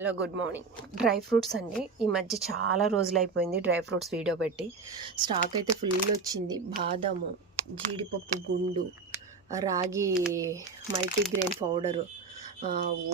Hello good morning. Dry fruits అండి. ఈ మధ్య చాలా రోజులు అయిపోయింది డ్రై ఫ్రూట్స్ వీడియో పెట్టి. స్టాక్ అయితే ఫుల్ వచ్చింది. బాదాము, జీడిపప్పు గుండు, రాగి మల్టీగ్రెయిన్ పౌడరు,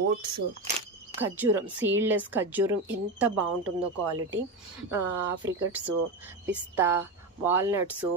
ఓట్స్, ఖర్జూరం, సీడ్లెస్ ఖర్జూరం ఎంత బాగుంటుందో క్వాలిటీ, ఆఫ్రికట్స్, పిస్తా, వాల్నట్స్,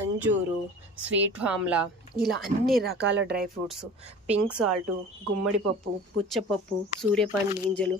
అంజూరు, స్వీట్ ఫామ్లా, ఇలా అన్ని రకాల డ్రై ఫ్రూట్స్, పింక్ సాల్ట్, గుమ్మడి పప్పు, పుచ్చపప్పు, సూర్యపాన్ గింజలు,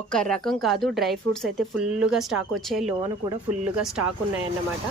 ఒక్క రకం కాదు డ్రై ఫ్రూట్స్ అయితే ఫుల్గా స్టాక్ వచ్చాయి. లోన్ కూడా ఫుల్గా స్టాక్ ఉన్నాయన్నమాట.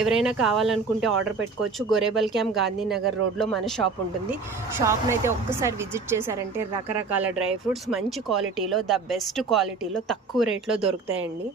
ఎవరైనా కావాలనుకుంటే ఆర్డర్ పెట్టుకోవచ్చు. గొరేబల్ క్యాంప్ గాంధీనగర్ రోడ్లో మన షాప్ ఉంటుంది. షాప్ని అయితే ఒక్కసారి విజిట్ చేశారంటే రకరకాల డ్రై ఫ్రూట్స్ మంచి క్వాలిటీలో, ద బెస్ట్ క్వాలిటీలో, తక్కువ రేట్లో దొరుకుతాయండి.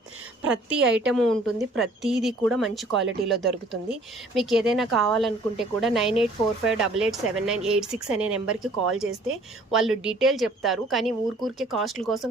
ప్రతి ఐటము ఉంటుంది, ప్రతిదీ కూడా మంచి క్వాలిటీలో దొరుకుతుంది. మీకు ఏదైనా కావాలనుకుంటే కూడా 9845887986 అనే నెంబర్కి కాల్ చేస్తే వాళ్ళు డీటెయిల్ చెప్తారు. కానీ ఊరికే కాస్ట్ల కోసం